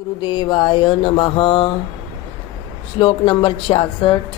गुरुदेवाय नमः। श्लोक नंबर 66।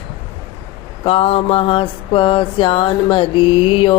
कामः स्क्वस्यान्मदीयो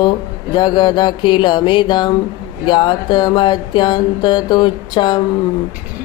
जगदखिलमिदं ज्ञातमत्यन्ततुच्छं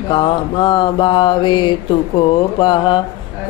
कामाभावे तु कोपः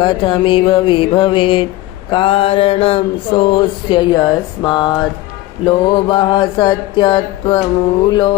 कथमिव विभवेत् कारणं सोऽस्य यस्मात् लोभः सत्यत्वमूलो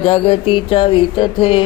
जगति च वितथे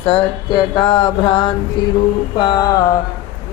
सत्यता भ्रान्तिरूपा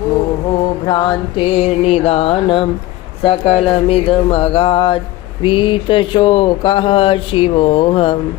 मोहो भ्रान्तेर्निदानं सकलमिदमगाध वीतशोकः शिवोऽहम्।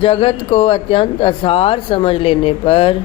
जगत को अत्यंत असार समझ लेने पर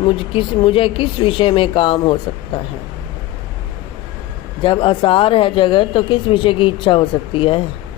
मुझे किस विषय में काम हो सकता है। जब असार है जगत तो किस विषय की इच्छा हो सकती है।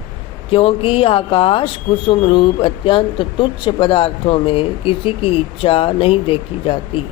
क्योंकि आकाश कुसुम रूप अत्यंत तुच्छ पदार्थों में किसी की इच्छा नहीं देखी जाती।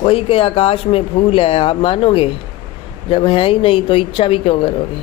कोई के आकाश में फूल है, आप मानोगे? जब है ही नहीं तो इच्छा भी क्यों करोगे।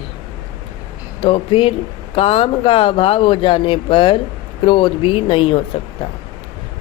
तो फिर काम का अभाव हो जाने पर क्रोध भी नहीं हो सकता,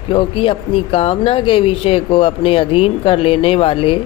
क्योंकि अपनी कामना के विषय को अपने अधीन कर लेने वाले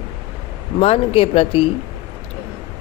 मन के प्रति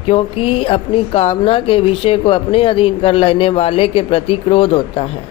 क्योंकि अपनी कामना के विषय को अपने अधीन कर लेने वाले के प्रति क्रोध होता है।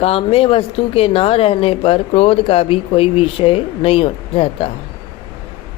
काम्य वस्तु के ना रहने पर क्रोध का भी कोई विषय नहीं रहता।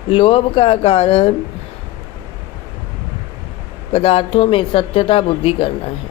लोभ का कारण पदार्थों में सत्यता बुद्धि करना है।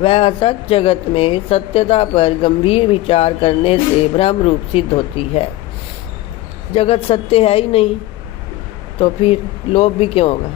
वह असत जगत में सत्यता पर गंभीर विचार करने से भ्रम रूप सिद्ध होती है। जगत सत्य है ही नहीं तो फिर लोभ भी क्यों होगा।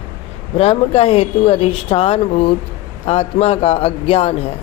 भ्रम का हेतु अधिष्ठान भूत आत्मा का अज्ञान है।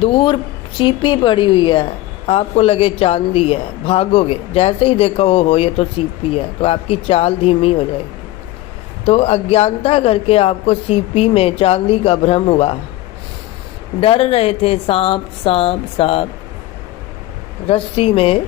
दूर सीपी पड़ी हुई है, आपको लगे चांदी है, भागोगे। जैसे ही देखो हो ये तो सीपी है तो आपकी चाल धीमी हो जाएगी। तो अज्ञानता करके आपको सीपी में चांदी का भ्रम हुआ। डर रहे थे सांप सांप सांप, रस्सी में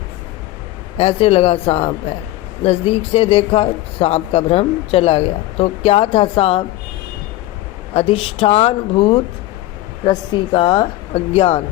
ऐसे लगा सांप है, नज़दीक से देखा सांप का भ्रम चला गया। तो क्या था सांप? अधिष्ठान भूत रस्सी का अज्ञान।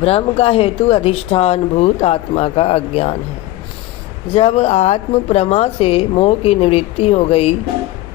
भ्रम का हेतु अधिष्ठान भूत आत्मा का अज्ञान है। जब आत्म प्रमा से मोह की निवृत्ति हो गई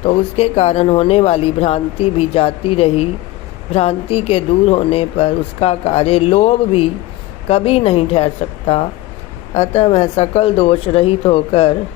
तो उसके कारण होने वाली भ्रांति भी जाती रही। भ्रांति के दूर होने पर उसका कार्य लोभ भी कभी नहीं ठहर सकता। अतः मैं सकल दोष रहित होकर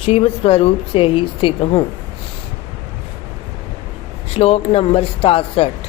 शिव स्वरूप से ही स्थित हूँ। श्लोक नंबर 67।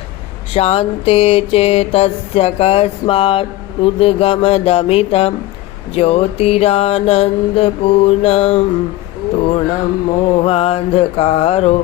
शांते चेतस्य कस्मात् उद्गमदमितं ज्योतिरानन्दपूर्णं पूर्णं मोहान्धकारो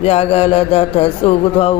व्यगलदथ सुग्धौ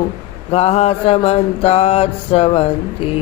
गाः समन्तात् स्रवन्ति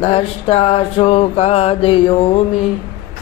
नष्टा शोकादयो मे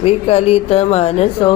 विकलितमनसो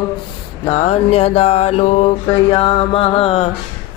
नान्यदालोकयामः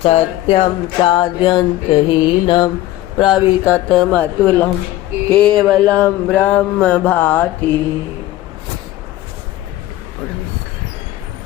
सत्यं चाद्यन्तहीनं प्रविततमतुलं केवलं ब्रह्म भाति।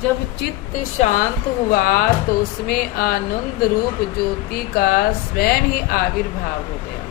जब चित्त शांत हुआ तो उसमें आनंद रूप ज्योति का स्वयं ही आविर्भाव हो गया,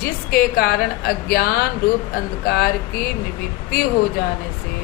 जिसके कारण अज्ञान रूप अंधकार की निवृत्ति हो जाने से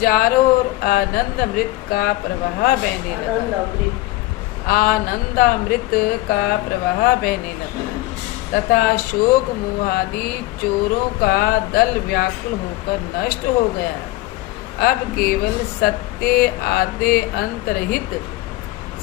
चारों ओर आनंदामृत का प्रवाह बहने लगा। आनंदामृत का प्रवाह बहने लगा तथा शोक मोहादि चोरों का दल व्याकुल होकर नष्ट हो गया। अब केवल सत्य आदि अंतरहित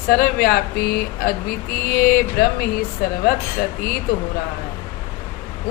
सर्वव्यापी अद्वितीय ब्रह्म ही सर्वत्र प्रतीत हो रहा है।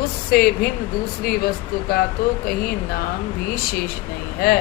उससे भिन्न दूसरी वस्तु का तो कहीं नाम भी शेष नहीं है।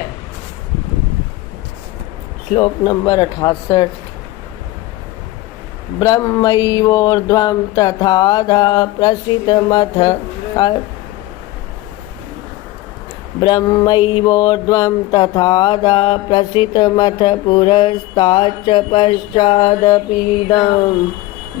श्लोक नंबर 68। ब्रह्मैवोर्ध्वं तथाधा प्रसितमथ ब्रह्मैवोर्ध्वं तथाधा प्रसितमथ पुरस्ताच्च पश्चादपीदं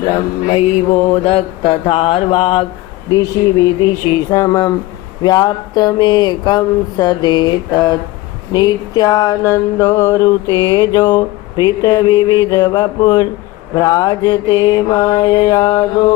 ब्रह्मैवोदक तथार्वाक् दिशि विदिशि समं व्याप्तमेकं सदेतत् नित्यानन्दोरुतेजो भृतविविधवपुर्भ्राजते माययादो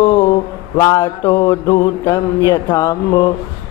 वातोद्धूतं यथाम्भो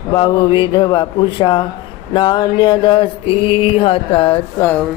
बहुविध वपुषा नान्यदस्ति हतत्वम्।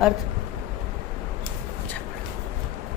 अर्थ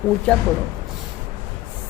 ऊंचा पढ़ो।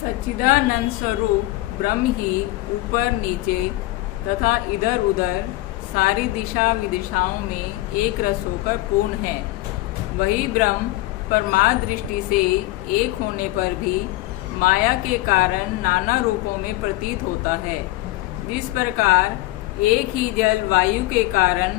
सच्चिदानंद स्वरूप ब्रह्म ही ऊपर नीचे तथा इधर उधर सारी दिशा विदिशाओं में एक रस होकर पूर्ण है। वही ब्रह्म परमार्थ दृष्टि से एक होने पर भी माया के कारण नाना रूपों में प्रतीत होता है। जिस प्रकार एक ही जल वायु के कारण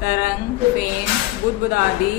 तरंग, फेन, बुदबुद आदि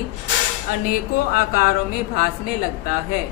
अनेकों आकारों में भासने लगता है।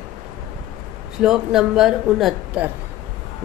श्लोक नंबर 69।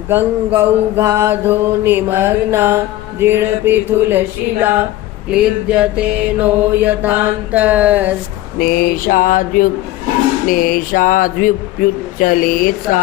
गंगौघाधो निमग्ना दृढ़पिथुलशिला क्लिद्यते नो यथान्तर् नेषाद्व्युप्युच्चलेत् सा।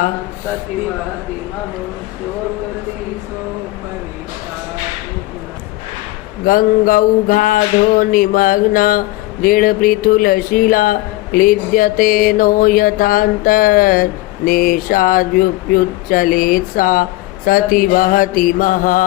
गंगौघाधो निमग्ना दृढ़पृथुलशिला क्लिद्यते नो यथान्तर् नेषाद्व्युप्युच्चलेत् सा। सति वहति महा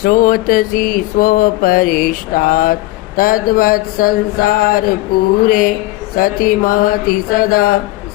स्रोतसी स्वोपरिष्टात् तद्वत् संसार पूरे सति महति सदा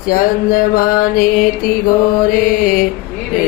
स्यन्दमानेति घोरे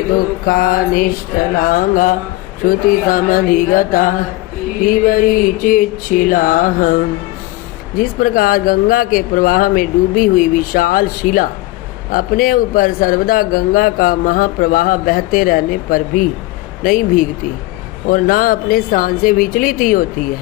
दुःखानिष्टलाङ्गा श्रुति समधिगता विवरीचिच्छिलाहम्। जिस प्रकार गंगा के प्रवाह में डूबी हुई विशाल शिला अपने ऊपर सर्वदा गंगा का महाप्रवाह बहते रहने पर भी नहीं भीगती और ना अपने स्थान से विचलित ही होती है,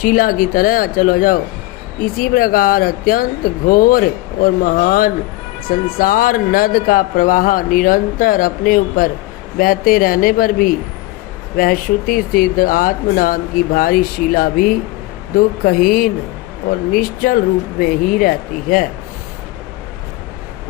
शिला की तरह चलो जाओ, इसी प्रकार अत्यंत घोर और महान संसार नद का प्रवाह निरंतर अपने ऊपर बहते रहने पर भी वह श्रुति सिद्ध आत्म नाम की भारी शिला भी दुखहीन और निश्चल रूप में ही रहती है।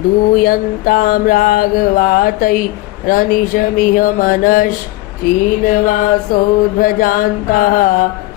दूयन्तां रागवातै रनिशमिह मनश् चीनवासोध्वजान्ताः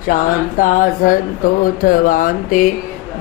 शान्ता सन्तोऽथवान्ते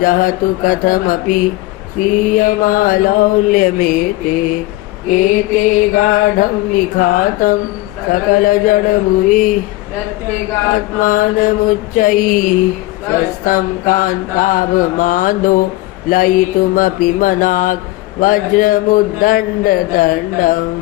जहतु कथमपि स्वीयमालौल्यमेते। एते गाढं निखातं सकलजडभुवि प्रत्यगात्मानमुच्चैः स्वस्थं कान्ताभमादो लयितुमपि मनाक् वज्रमुद्दण्डदण्डम्।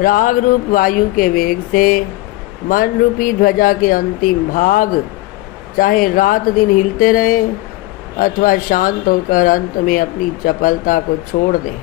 राग रूप वायु के वेग से मन रूपी ध्वजा के अंतिम भाग चाहे रात दिन हिलते रहे अथवा शांत होकर अंत में अपनी चपलता को छोड़ दें,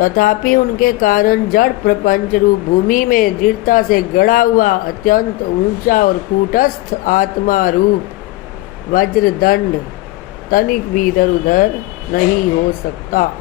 तथापि उनके कारण जड़ प्रपंच रूप भूमि में दृढ़ता से गड़ा हुआ अत्यंत ऊंचा और कूटस्थ आत्मा रूप वज्रदंड तनिक भी इधर उधर नहीं हो सकता।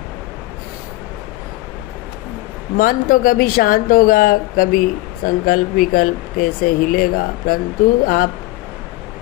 मन तो कभी शांत होगा, कभी संकल्प विकल्प कैसे हिलेगा, परंतु आप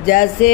जैसे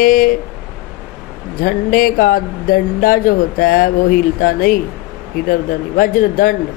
झंडे का डंडा जो होता है वो हिलता नहीं, इधर उधर नहीं। वज्रदंड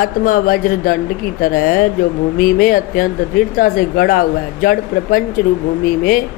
आत्मा वज्रदंड की तरह जो भूमि में अत्यंत दृढ़ता से गड़ा हुआ है, जड़ प्रपंच रूप भूमि में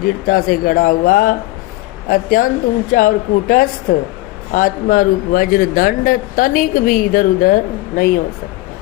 दृढ़ता से गड़ा हुआ अत्यंत ऊंचा और कूटस्थ आत्मा रूप वज्रदंड तनिक भी इधर उधर नहीं हो सकता।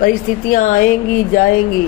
परिस्थितियां आएंगी जाएंगी,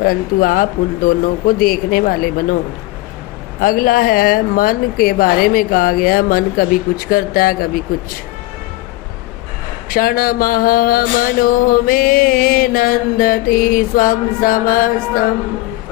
परंतु आप उन दोनों को देखने वाले बनो। अगला है मन के बारे में कहा गया, मन कभी कुछ करता है कभी कुछ। क्षणमः मनो मे नंदति स्वं समस्तं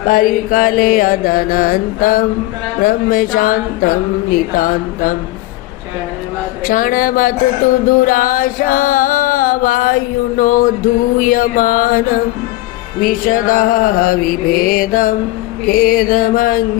परिकलयदनन्तं ब्रह्म शान्तं नितान्तं। क्षणमथ तु दुराशा वायुनोद्धूयमानं विशदः विभेदं खेदमङ्गीकरोति।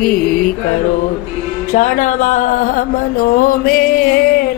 क्षणमः मनो मे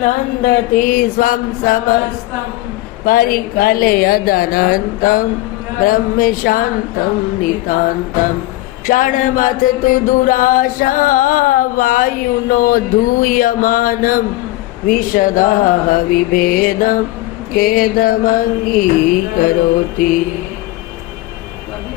नन्दति स्वं समस्तं परिकलयदनन्तं ब्रह्म शान्तं नितान्तं। क्षणमथ तु दुराशा वायुनोद्धूयमानं विशदः विभेदं खेदमङ्गीकरोति।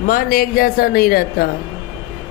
मन एक जैसा नहीं रहता।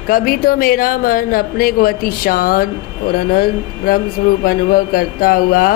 कभी तो मेरा मन अपने को अति शांत और अनंत ब्रह्म स्वरूप अनुभव करता हुआ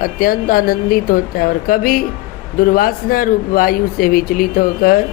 अत्यंत आनंदित होता है और कभी दुर्वासना रूप वायु से विचलित होकर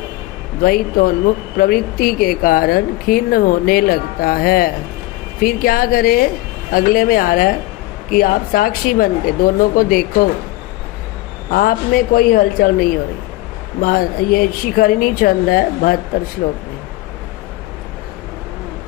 द्वैतोन्मुख प्रवृत्ति के कारण खिन्न होने लगता है। फिर क्या करे? अगले में आ रहा है कि आप साक्षी बन के दोनों को देखो, आप में कोई हलचल नहीं हो रही। ये शिखरिणी छंद है 72 श्लोक में।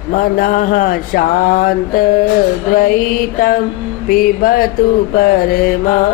मनः शांत द्वैतम पिबतु परमानंदमृतम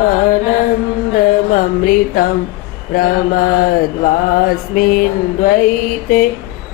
प्रमद्वास्मिन् द्वैते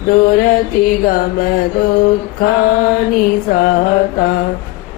दुरतिगम दुःखानि सहता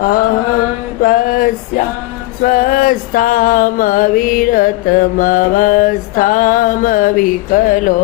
अहं त्वस्य स्वस्थामविरतमवस्थामविकलो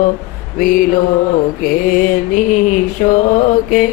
विलोके निशोके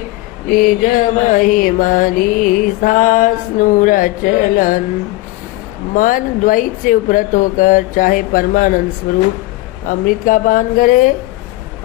निजमहिमनि स्थास्नुरचलन। मन द्वैत से उपरत होकर चाहे परमानंद स्वरूप अमृत का पान करे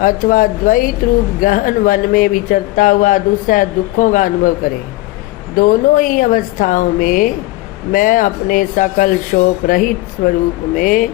अथवा द्वैत रूप गहन वन में विचरता हुआ दूसरा दुखों का अनुभव करे, दोनों ही अवस्थाओं में मैं अपने सकल शोक रहित स्वरूप में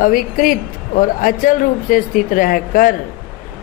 अविकृत और अचल रूप से स्थित रहकर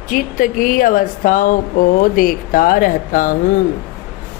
चित्त की अवस्थाओं को देखता रहता हूँ।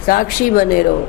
साक्षी बने रहो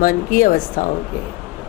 मन की अवस्थाओं के।